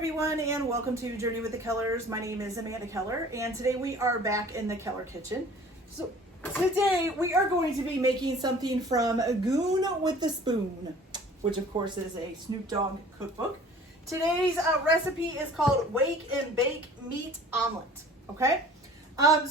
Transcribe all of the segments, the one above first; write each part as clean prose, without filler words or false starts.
everyone, and welcome to Journey with the Kellers. My name is Amanda Keller, and today we are back in the Keller kitchen. So today we are going to be making something from Goon with the Spoon, which of course is a Snoop Dogg cookbook. Today's recipe is called Wake and Bake Meat Omelet. Okay,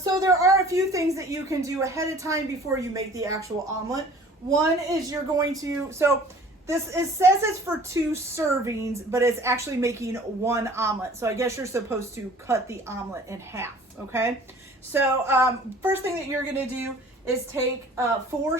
so there are a few things that you can do ahead of time before you make the actual omelet. One is you're going to, it says it's for 2 servings, but it's actually making 1 omelet. So I guess you're supposed to cut the omelet in half, okay? So first thing that you're gonna do is take 3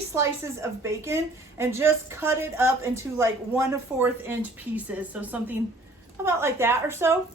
slices of bacon and just cut it up into like 1/4 inch pieces. So something about like that or so.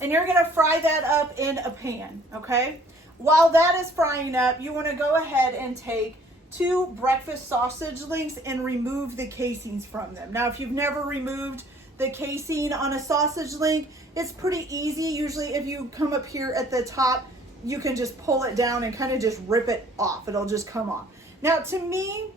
And you're gonna fry that up in a pan, okay? While that is frying up, you wanna go ahead and take 2 breakfast sausage links and remove the casings from them. Now, if you've never removed the casing on a sausage link, it's pretty easy. Usually if you come up here at the top, you can just pull it down and kind of just rip it off. It'll just come off. Now, to me,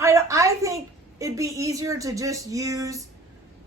I think it'd be easier to just use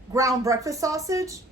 ground breakfast sausage,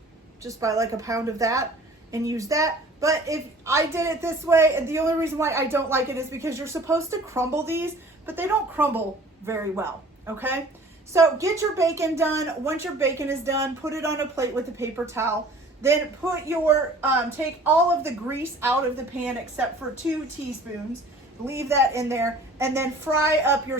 just buy like a pound of that and use that. But if I did it this way, and the only reason why I don't like it is because you're supposed to crumble these, but they don't crumble very well, okay? So get your bacon done. Once your bacon is done, put it on a plate with a paper towel. Then put your, take all of the grease out of the pan except for 2 teaspoons. Leave that in there. And then fry up your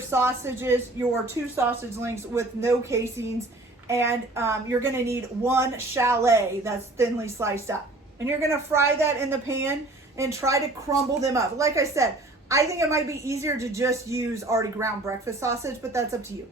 sausages, your 2 sausage links with no casings. And you're gonna need 1 shallot that's thinly sliced up. And you're gonna fry that in the pan and try to crumble them up. Like I said, I think it might be easier to just use already ground breakfast sausage, but that's up to you.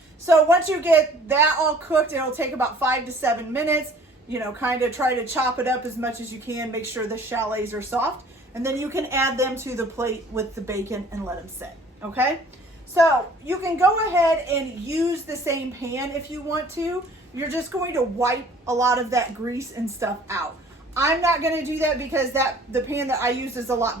So once you get that all cooked, it'll take about 5 to 7 minutes. You know, kind of try to chop it up as much as you can. Make sure the shallots are soft. And then you can add them to the plate with the bacon and let them sit, okay? So you can go ahead and use the same pan if you want to. You're just going to wipe a lot of that grease and stuff out. I'm not going to do that because the pan that I used is a lot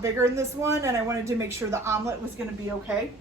bigger than this one, and I wanted to make sure the omelet was going to be okay.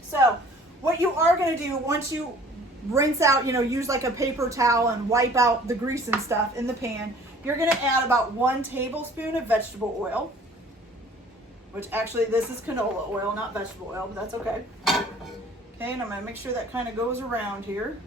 So what you are going to do once you rinse out, use like a paper towel and wipe out the grease and stuff in the pan, you're going to add about 1 tablespoon of vegetable oil, which actually this is canola oil, not vegetable oil, but that's okay. Okay, and I'm going to make sure that kind of goes around here.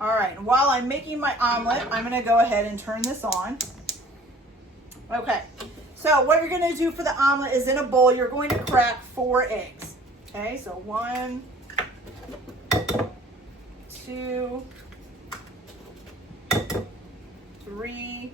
All right, and while I'm making my omelet, I'm gonna go ahead and turn this on. Okay, so what you're gonna do for the omelet is in a bowl, you're going to crack 4 eggs. Okay, so 1, 2, 3,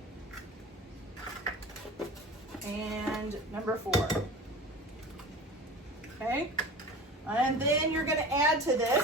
and number 4. Okay, and then you're gonna add to this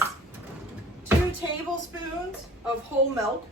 2 tablespoons of whole milk.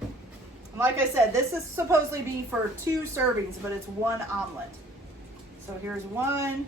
And like I said, this is supposedly be for 2 servings, but it's 1 omelet. So here's 1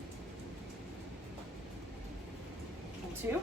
and 2.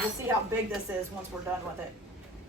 We'll see how big this is once we're done with it,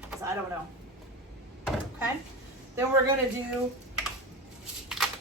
because I don't know. Okay, then we're going to do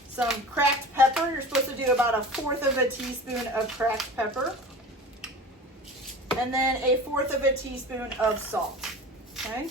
some cracked pepper. You're supposed to do about 1/4 teaspoon of cracked pepper. And then 1/4 teaspoon of salt, okay?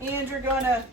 And you're gonna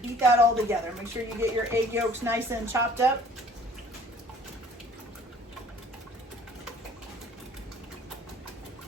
beat that all together. Make sure you get your egg yolks nice and chopped up.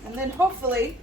And then hopefully,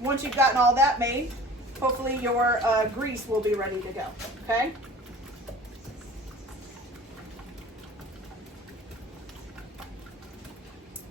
once you've gotten all that made, hopefully your grease will be ready to go, okay?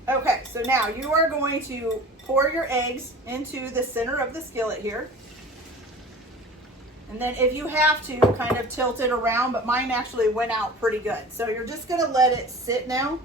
Okay, so now you are going to pour your eggs into the center of the skillet here. And then if you have to, kind of tilt it around, but mine actually went out pretty good. So you're just gonna let it sit now.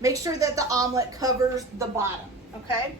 Make sure that the omelet covers the bottom, okay?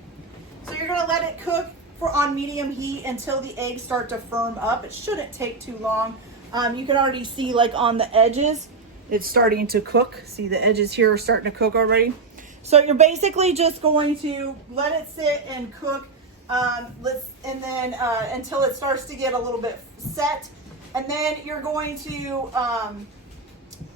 So you're gonna let it cook on medium heat until the eggs start to firm up. It shouldn't take too long. You can already see like on the edges, it's starting to cook. See the edges here are starting to cook already. So you're basically just going to let it sit and cook until it starts to get a little bit set. And then you're going to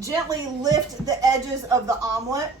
gently lift the edges of the omelet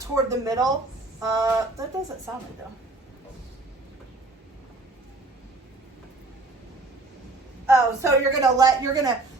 toward the middle. That doesn't sound right though. Oh, so you're gonna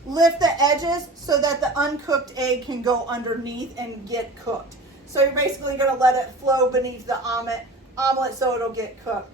lift the edges so that the uncooked egg can go underneath and get cooked. So you're basically gonna let it flow beneath the omelet so it'll get cooked.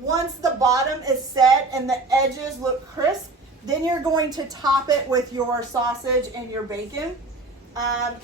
Once the bottom is set and the edges look crisp, then you're going to top it with your sausage and your bacon.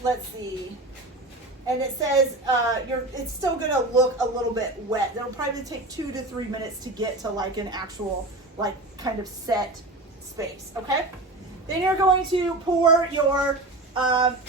Let's see. And it says it's still gonna look a little bit wet. It'll probably take 2 to 3 minutes to get to like an actual like kind of set space, okay? Then you're going to pour your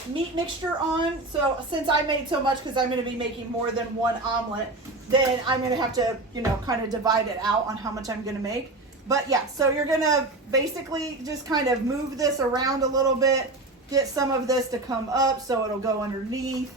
meat mixture on. So since I made so much, because I'm going to be making more than one omelet, then I'm going to have to, kind of divide it out on how much I'm going to make. But yeah, so you're going to basically just kind of move this around a little bit, get some of this to come up so it'll go underneath.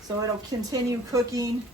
So it'll continue cooking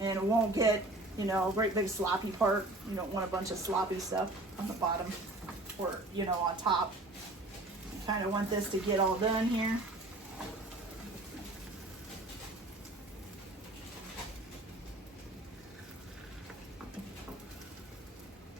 and it won't get a great big sloppy part. You don't want a bunch of sloppy stuff on the bottom or, on top. You kind of want this to get all done here.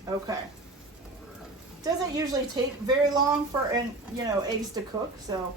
Okay. Doesn't usually take very long for eggs to cook, so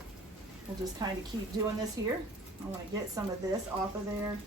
we'll just kind of keep doing this here. I want to get some of this off of there.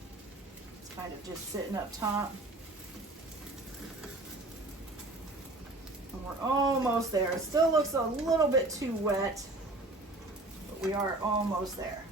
It's kind of just sitting up top. And we're almost there. It still looks a little bit too wet, but we are almost there.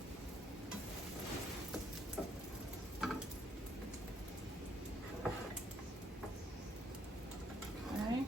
Okay.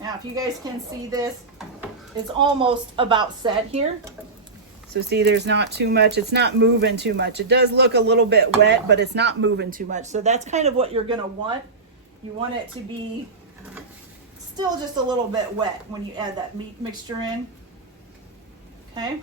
Now, if you guys can see this, it's almost about set here. So see, there's not too much. It's not moving too much. It does look a little bit wet, but it's not moving too much. So that's kind of what you're going to want. You want it to be still just a little bit wet when you add that meat mixture in. Okay.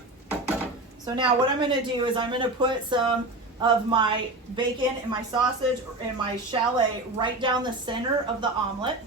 So now what I'm going to do is I'm going to put some of my bacon and my sausage and my shallot right down the center of the omelet.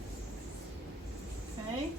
Okay.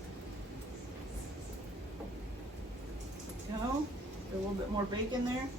There we go. A little bit more bacon there.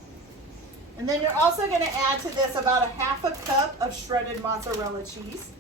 And then you're also going to add to this about 1/2 cup of shredded mozzarella cheese.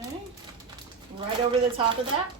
Okay. Right over the top of that.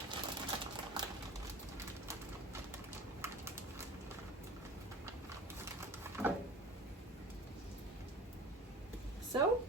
So.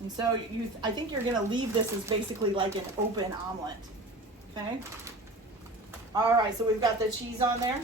And so I think you're going to leave this as basically like an open omelet. Okay. All right. So we've got the cheese on there.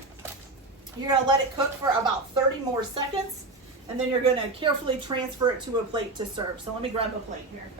You're going to let it cook for about 30 more seconds. And then you're going to carefully transfer it to a plate to serve. So let me grab a plate here.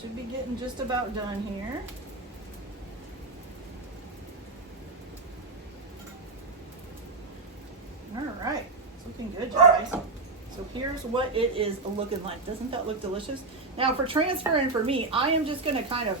Should be getting just about done here. All right, it's looking good, guys. So here's what it is looking like. Doesn't that look delicious? Now for transferring for me, I am just gonna kind of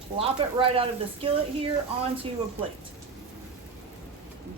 plop it right out of the skillet here onto a plate.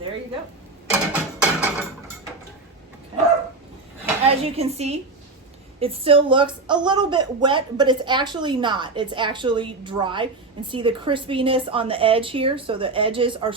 There you go. Okay. As you can see, it still looks a little bit wet, but it's actually not. It's actually dry. And see the crispiness on the edge here? So the edges are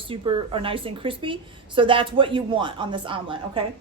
nice and crispy. So that's what you want on this omelet, okay?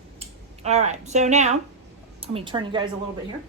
All right, so now, let me turn you guys a little bit here.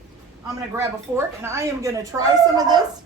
I'm gonna grab a fork and I am gonna try some of this.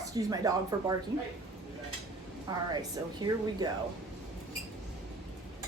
Excuse my dog for barking. All right, so here we go.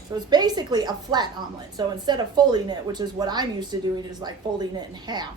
So it's basically a flat omelet. So instead of folding it, which is what I'm used to doing, is like folding it in half.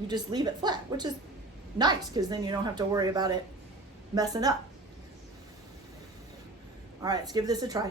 You just leave it flat, which is nice because then you don't have to worry about it messing up. All right, let's give this a try.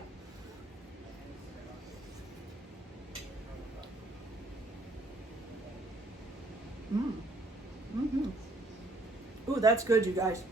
Ooh, that's good, you guys.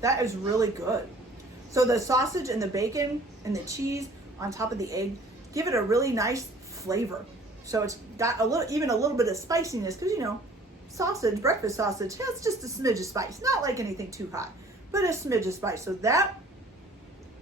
That is really good. So the sausage and the bacon and the cheese on top of the egg give it a really nice flavor. So it's got even a little bit of spiciness because, sausage, breakfast sausage has just a smidge of spice, not like anything too hot. but a smidge of spice. So that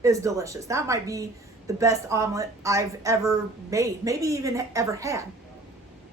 is delicious. That might be the best omelet I've ever made, maybe even ever had.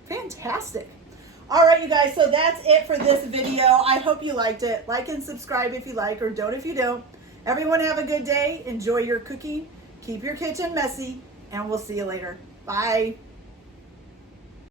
Fantastic. All right, you guys, so that's it for this video. I hope you liked it. Like and subscribe if you like, or don't if you don't. Everyone have a good day. Enjoy your cooking. Keep your kitchen messy, and we'll see you later. Bye.